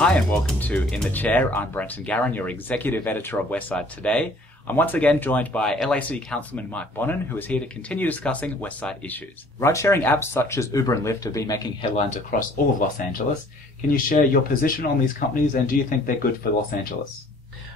Hi and welcome to In the Chair. I'm Brenton Garron, your Executive Editor of Westside today. I'm once again joined by LA City Councilman Mike Bonin, who is here to continue discussing Westside issues. Ride-sharing apps such as Uber and Lyft have been making headlines across all of Los Angeles. Can you share your position on these companies, and do you think they're good for Los Angeles?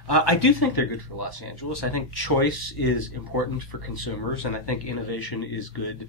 I do think they're good for Los Angeles. I think choice is important for consumers, and I think innovation is good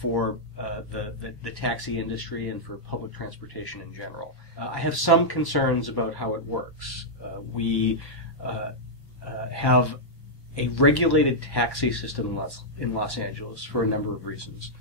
for the taxi industry and for public transportation in general. I have some concerns about how it works. We have a regulated taxi system in Los Angeles for a number of reasons.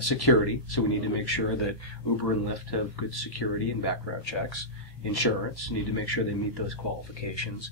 Security, so we need to make sure that Uber and Lyft have good security and background checks. Insurance, need to make sure they meet those qualifications.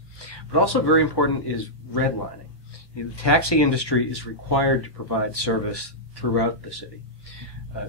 But also very important is redlining. The taxi industry is required to provide service throughout the city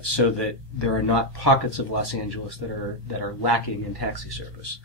so that there are not pockets of Los Angeles that are lacking in taxi service.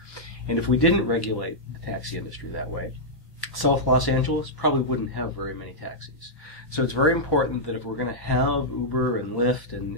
And if we didn't regulate the taxi industry that way, South Los Angeles probably wouldn't have very many taxis. So it's very important that if we're going to have Uber and Lyft and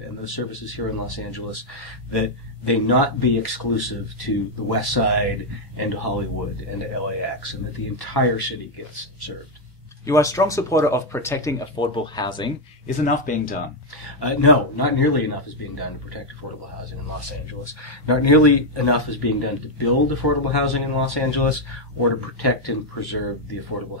those services here in Los Angeles, that they not be exclusive to the Westside and to Hollywood and to LAX, and that the entire city gets served. You are a strong supporter of protecting affordable housing. Is enough being done? No, not nearly enough is being done to protect affordable housing in Los Angeles. Not nearly enough is being done to build affordable housing in Los Angeles or to protect and preserve the affordable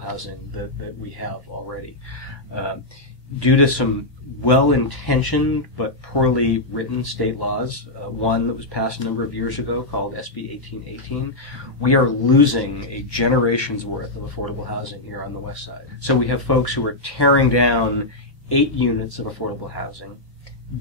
housing that we have already. Due to some well-intentioned but poorly written state laws, one that was passed a number of years ago called SB 1818, we are losing a generation's worth of affordable housing here on the West Side. So we have folks who are tearing down 8 units of affordable housing,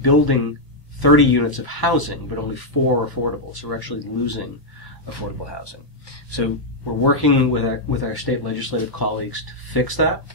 building 30 units of housing, but only 4 affordable. So we're actually losing affordable housing. So we're working with our state legislative colleagues to fix that.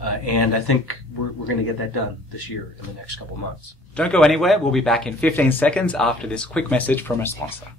And I think we're going to get that done this year in the next couple months. Don't go anywhere. We'll be back in 15 seconds after this quick message from a sponsor.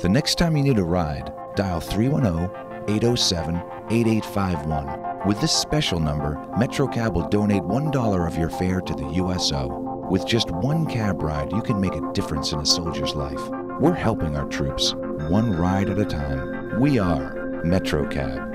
The next time you need a ride, dial 310-807-8851. With this special number, MetroCab will donate $1 of your fare to the USO. With just one cab ride, you can make a difference in a soldier's life. We're helping our troops, one ride at a time. We are MetroCab.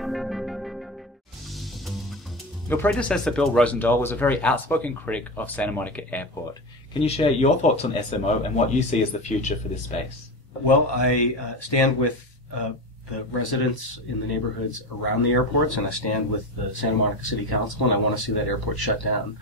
Your predecessor, Bill Rosendahl, was a very outspoken critic of Santa Monica Airport. Can you share your thoughts on SMO and what you see as the future for this space? Well, I stand with the residents in the neighborhoods around the airports, and I stand with the Santa Monica City Council, and I want to see that airport shut down.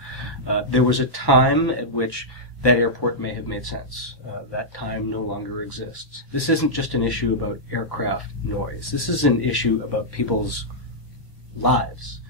There was a time at which that airport may have made sense. That time no longer exists. This isn't just an issue about aircraft noise. This is an issue about people's lives.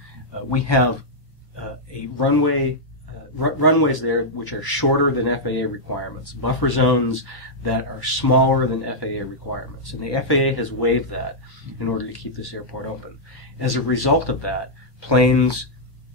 We have runways there which are shorter than FAA requirements, buffer zones that are smaller than FAA requirements, and the FAA has waived that in order to keep this airport open. As a result of that, planes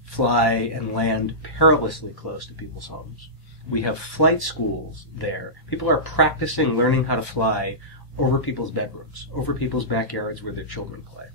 fly and land perilously close to people's homes. We have flight schools there. People are practicing learning how to fly over people's bedrooms, over people's backyards where their children play.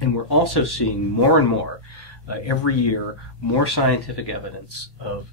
And we're also seeing more and more, every year, more scientific evidence of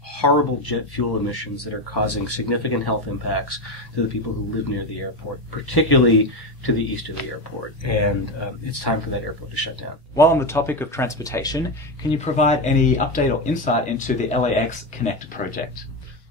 horrible jet fuel emissions that are causing significant health impacts to the people who live near the airport, particularly to the east of the airport. And it's time for that airport to shut down. While on the topic of transportation, can you provide any update or insight into the LAX Connect project?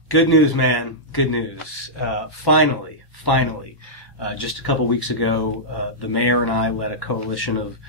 Good news, man. Good news. Finally. Just a couple weeks ago, the mayor and I led a coalition of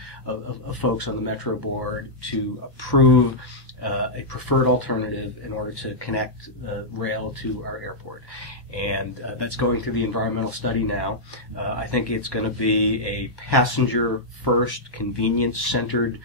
folks on the Metro board to approve a preferred alternative in order to connect rail to our airport. And that's going through the environmental study now. I think it's going to be a passenger-first, convenience-centered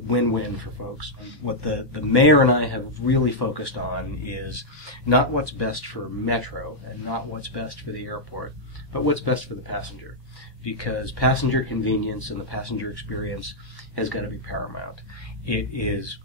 win-win for folks. What the mayor and I have really focused on is not what's best for Metro and not what's best for the airport, but what's best for the passenger, because passenger convenience and the passenger experience has got to be paramount. It is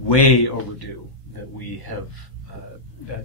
way overdue that we have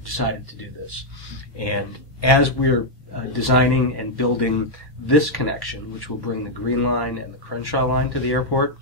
decided to do this. And as we're designing and building this connection, which will bring the Green Line and the Crenshaw Line to the airport,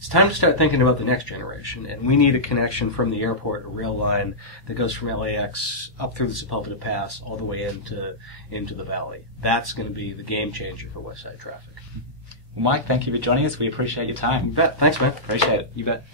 It's time to start thinking about the next generation, and we need a connection from the airport, a rail line that goes from LAX up through the Sepulveda Pass all the way into the valley. That's going to be the game changer for Westside traffic. Well, Mike, thank you for joining us. We appreciate your time. You bet. Thanks, man. Appreciate it. You bet.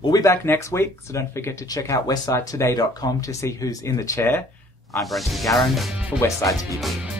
We'll be back next week, so don't forget to check out westsidetoday.com to see who's in the chair. I'm Brenton Garron for Westside TV.